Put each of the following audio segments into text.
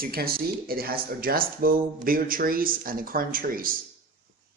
As you can see, it has adjustable bill trays and coin trays.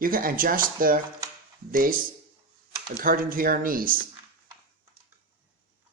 You can adjust this according to your needs.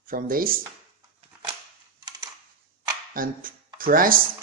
From this, and press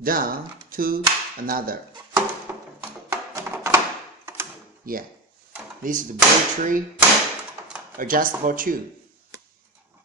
down to another. Yeah, this is the bill tray adjustable too,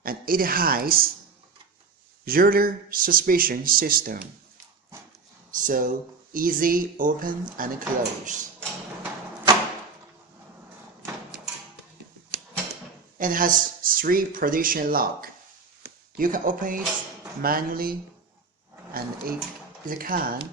and it has zero suspicion system, so easy open and close. It has 3 partition lock. You can open it manually, and it can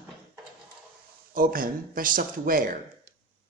open by software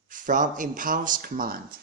from impulse command.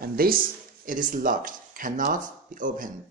And this, it is locked, cannot be opened.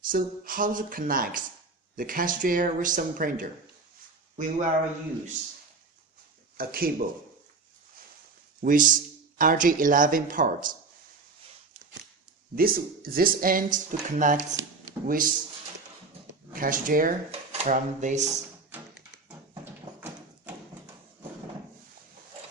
So how to connect the Cashdrawer with some printer? We will use a cable with RJ11 port. This end to connect with Cashdrawer from this,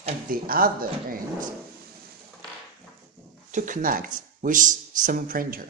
and the other end to connect with some printer.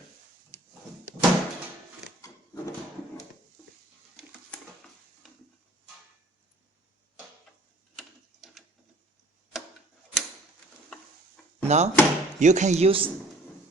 Now you can use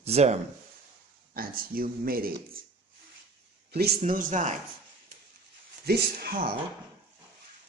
them, and you made it. Please note that this hole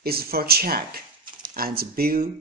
is for check and bill.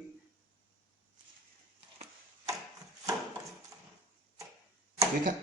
You can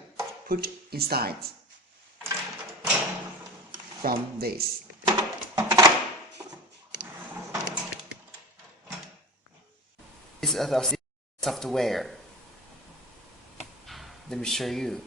put inside from this. This is the software. Let me show you.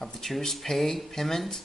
Have to choose payment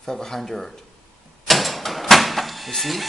500. You see,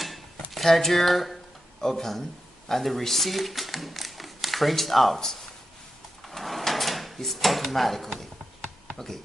Cashdrawer open and the receipt printed out. It's automatically. Okay,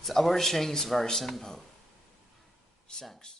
so our chain is very simple. Thanks.